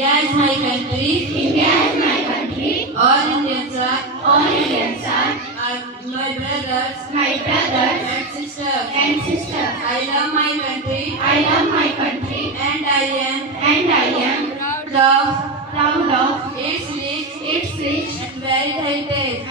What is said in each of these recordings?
India is my country. India is my country. All Indians are my brothers and sisters. I love my country. And I am proud of its rich and varied heritage.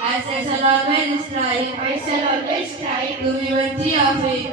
I shall always strive to be worthy of it.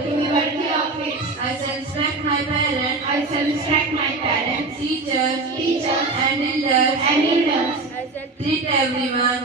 I shall respect my parents, teachers, and elders.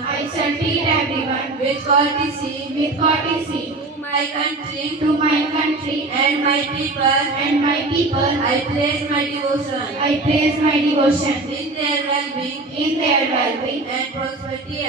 I shall treat everyone with courtesy. To my country and my people, I place my devotion. In their well-being and prosperity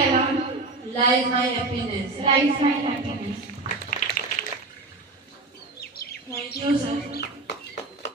alone lies my happiness. Thank you, sir.